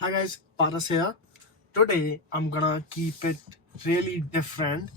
Hi guys, Paras here. Today I'm gonna keep it really different,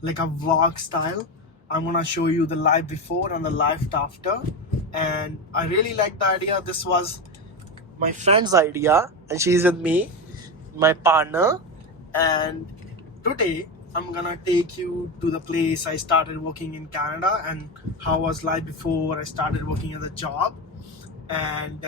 like a vlog style. I'm gonna show you the life before and the life after. And I really like the idea. This was my friend's idea, and she's with me, my partner. And today I'm gonna take you to the place I started working in Canada and how was life before I started working at a job. And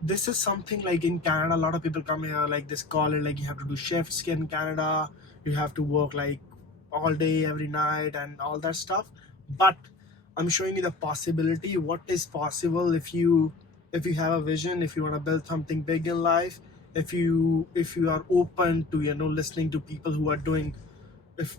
this is something like in Canada, a lot of people come here like this call it like you have to do shifts in Canada, you have to work like all day, every night, and all that stuff. But I'm showing you the possibility, what is possible if you have a vision, if you want to build something big in life, if you are open to listening to people who are doing if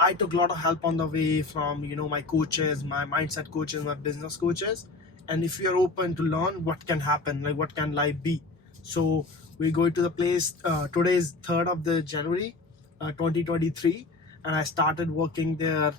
I took a lot of help on the way from my coaches, my mindset coaches, my business coaches, and if you're open to learn what can happen, like what can life be. So we go to the place. Today is 3rd of the January, 2023, and I started working there.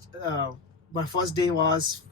My first day was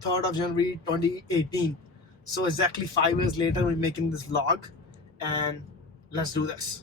3rd of January 2018. So exactly 5 years later, we're making this vlog, and let's do this.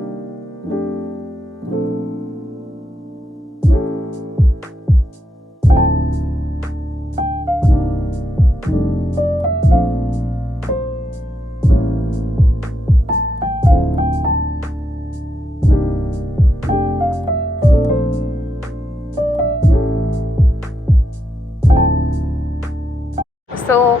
So,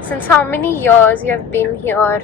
since how many years you have been here?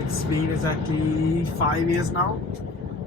It's been exactly 5 years now.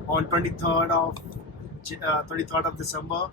On 23rd of December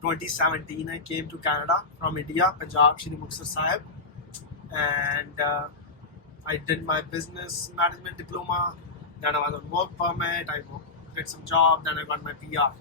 2017, I came to Canada from India, Punjab, Shri Muktsar Sahib, and I did my business management diploma. Then I was on work permit. I did some job. Then I got my PR.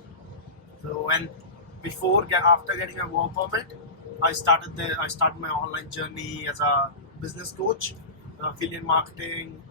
So after getting a work permit, I started my online journey as a business coach, affiliate marketing,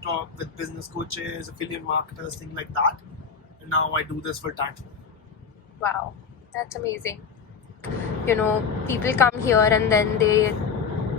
talk with business coaches, affiliate marketers, things like that. And now I do this full time. Wow, that's amazing. People come here and then they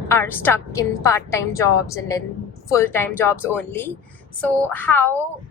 are stuck in part-time jobs and then full-time jobs only. So how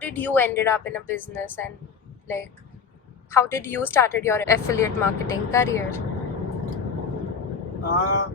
did you ended up in a business, and like how did you started your affiliate marketing career? Uh,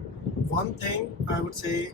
One thing I would say,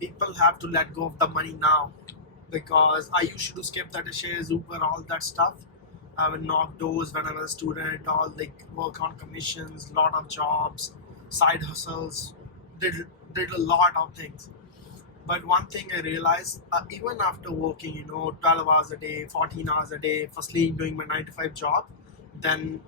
people have to let go of the money now, because I used to skip the dishes, Uber, all that stuff. I would knock doors when I was a student, all like work on commissions, lot of jobs, side hustles, did did a lot of things. But one thing I realized, even after working, 12 hours a day, 14 hours a day, firstly doing my 9 to 5 job, then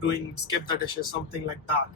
doing skip the dishes, something like that.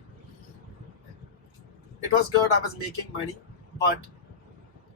It was good. I was making money, but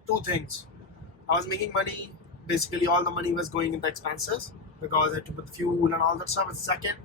two things. I was making money. Basically, all the money was going in the expenses because I had to put fuel and all that stuff. And second,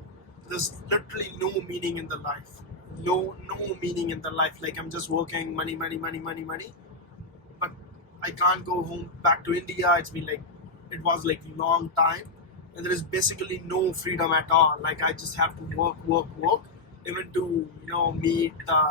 there's literally no meaning in the life. No meaning in the life. Like I'm just working, money, money, money, money, money. But I can't go home back to India. It was like long time, and there is basically no freedom at all. Like I just have to work, work, work, even to meet the.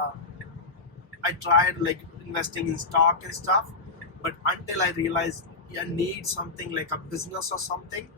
I tried like investing in stock and stuff, but until I realized I need something like a business or something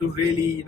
to really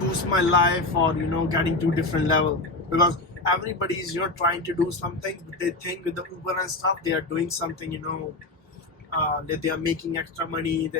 boost my life, or getting to a different level, because everybody's trying to do something, but they think with the Uber and stuff they are doing something, that they are making extra money,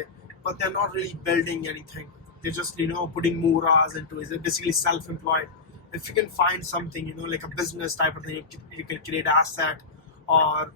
but they're not really building anything. They're just putting more hours into it. They're basically self-employed. If you can find something like a business type of thing, you can create asset, or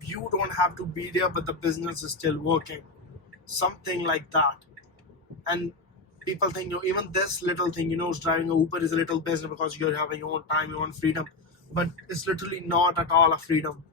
you don't have to be there but the business is still working, something like that. And people think even this little thing, driving a Uber is a little business because you're having your own time, your own freedom, but it's literally not at all a freedom.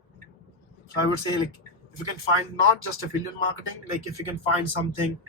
So I would say, like, if you can find not just affiliate marketing, like if you can find something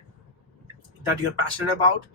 that you're passionate about,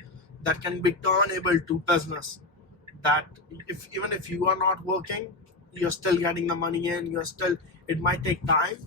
that can be turnable to business, that if even if you are not working, you're still getting the money in. You're still, it might take time.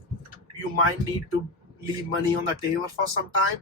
You might need to leave money on the table for some time,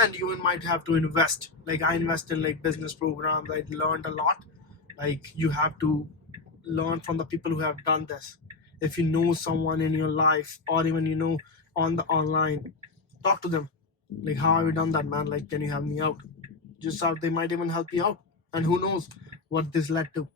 and you might have to invest. Like I invest in like business programs. I learned a lot. Like you have to learn from the people who have done this. If you know someone in your life, or even on the online, talk to them. Like, how have you done that, man? Like, can you help me out? Just out, they might even help you out. And who knows what this led to.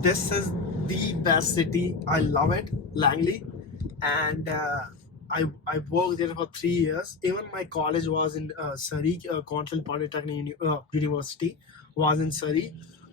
This is the best city. I love it, Langley. And I worked there for 3 years. Even my college was in Surrey. Continental Polytechnic University was in Surrey.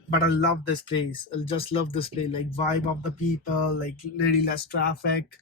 But I love this place. I just love this place. Like vibe of the people, like really less traffic,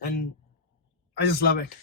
and I just love it.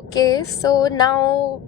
Okay, so now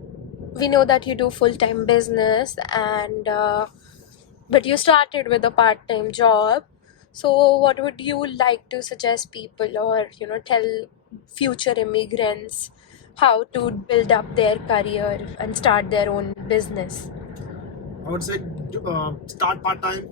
we know that you do full-time business and but you started with a part-time job. So what would you like to suggest people, or tell future immigrants how to build up their career and start their own business? I would say start part time.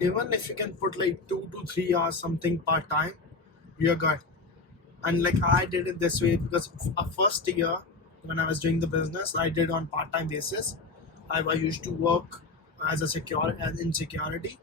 Even if you can put like 2 to 3 hours something part time, you're good. And like I did it this way because a first year when I was doing the business, I did on part time basis. I used to work as a as in security,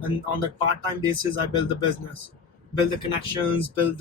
and on that part time basis, I build the business, build the connections, build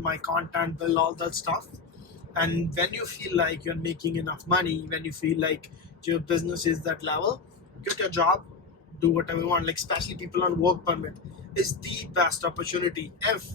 my content, build all that stuff. And when you feel like you're making enough money, when you feel like your business is that level, quit your job, do whatever you want. Like especially people on work permit is the best opportunity. If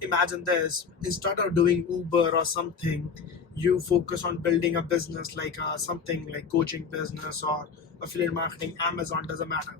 imagine this, instead of doing Uber or something, you focus on building a business like something like coaching business or affiliate marketing, Amazon, doesn't matter.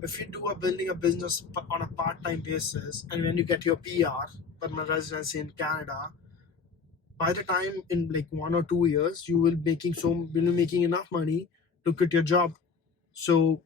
If you do a building a business on a part-time basis, and when you get your PR, permanent residency in Canada, by the time in like 1 or 2 years, you'll be making enough money to quit your job. So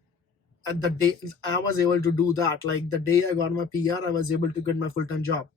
at the day I was able to do that, like the day I got my PR, I was able to get my full-time job.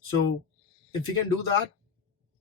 So if you can do that,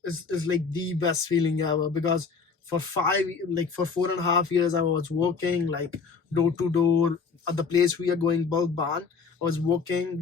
is like the best feeling ever. Because for 4.5 years I was working like door to door at the place we are going, bulk barn. I was working.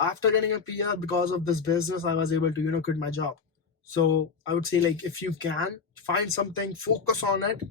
After getting a PR, because of this business, I was able to quit my job. So I would say, like, if you can find something, focus on it,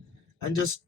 and just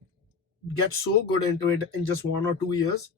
get so good into it in just 1 or 2 years.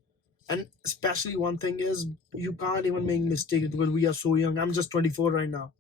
And especially one thing is, you can't even make mistakes because we are so young. I'm just 24 right now.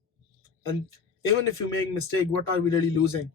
And even if you make mistake, what are we really losing?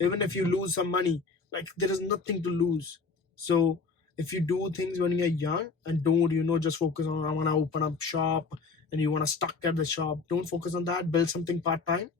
Even if you lose some money, like there is nothing to lose. So if you do things when you're young and don't just focus on, I want to open up shop, and you want to stuck at the shop, don't focus on that. Build something part-time,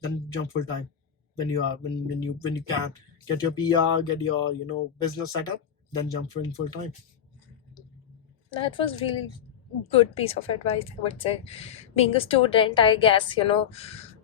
then jump full-time when you are when you can get your PR, get your business set up, then jump in full-time. That was really good piece of advice, I would say. Being a student, I guess,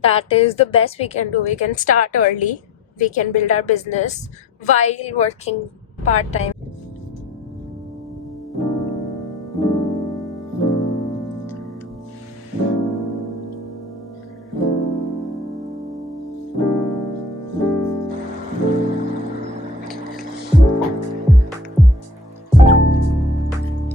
that is the best we can do. We can start early, we can build our business while working part time.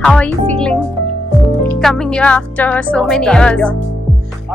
How are you feeling coming here after so many years?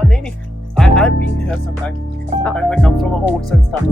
नहीं, I've been here sometimes. Sometimes I come from a oats and stuff.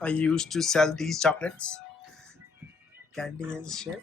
I used to sell these chocolates, candy and shit.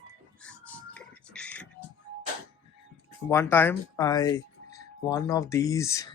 One time, one of these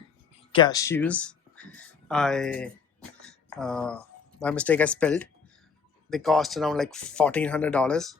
cashews, I by mistake I spilled. They cost around like $1,400.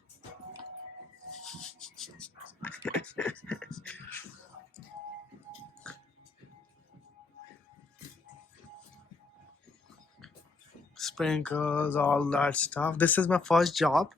Sprinkles, all that stuff. This is my first job,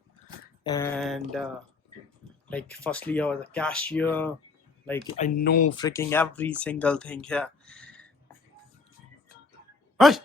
and like firstly I was a cashier, Like I know freaking every single thing here. Hey!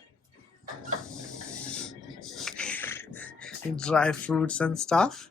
Dry fruits and stuff.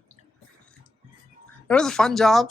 It was a fun job,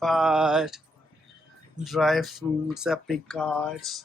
but dry fruits, apricots,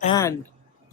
and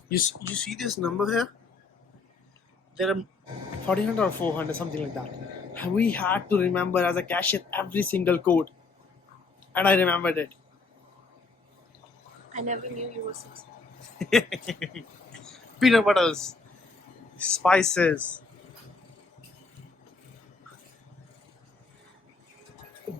you see this number here? There are 1400 or 400, something like that. We had to remember as a cashier every single code, and I remembered it. I never knew you were so smart. Peanut butters, spices,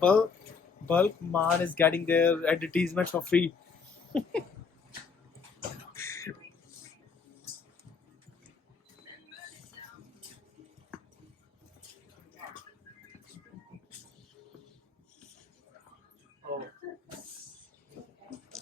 bulk, bulk man is getting their advertisement for free.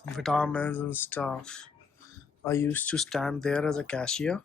Vitamins and stuff. I used to stand there as a cashier.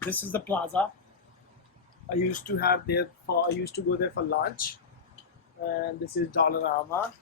This is the plaza. I used to go there for lunch. And this is Dollarama.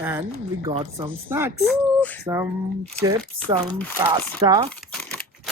And we got some snacks. Woo! Some chips, some pasta,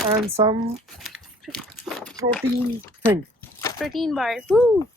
and some protein thing. Protein bar. Woo!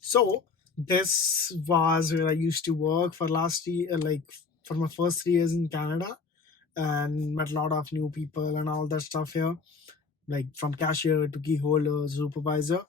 So this was where I used to work for last year, like for my first 3 years in Canada, and met a lot of new people and all that stuff here, like from cashier to key holder, supervisor.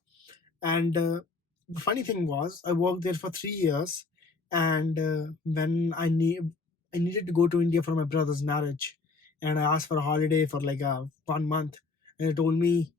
And the funny thing was, I worked there for 3 years, and when I needed to go to India for my brother's marriage, and I asked for a holiday for like 1 month, and they told me,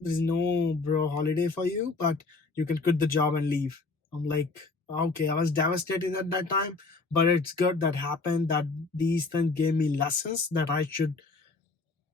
"There's no bro holiday for you, but you can quit the job and leave." I'm like, okay, I was devastated at that time, but it's good that happened. That these things gave me lessons that I should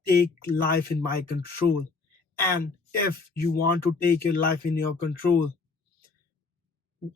take life in my control. And if you want to take your life in your control,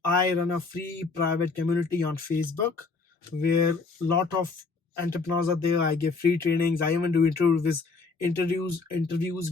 I run a free private community on Facebook where a lot of entrepreneurs are there. I give free trainings. I even do interviews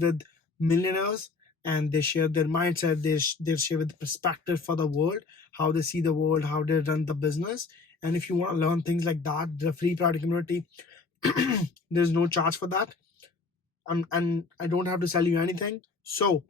with millionaires, and they share their mindset. They share with perspective for the world, how they see the world, how they run the business. And if you want to learn things like that, the free private community, there's no charge for that. And I don't have to sell you anything. So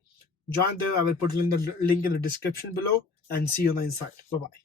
join there. I will put in the link in the description below, and see you on the inside. Bye bye.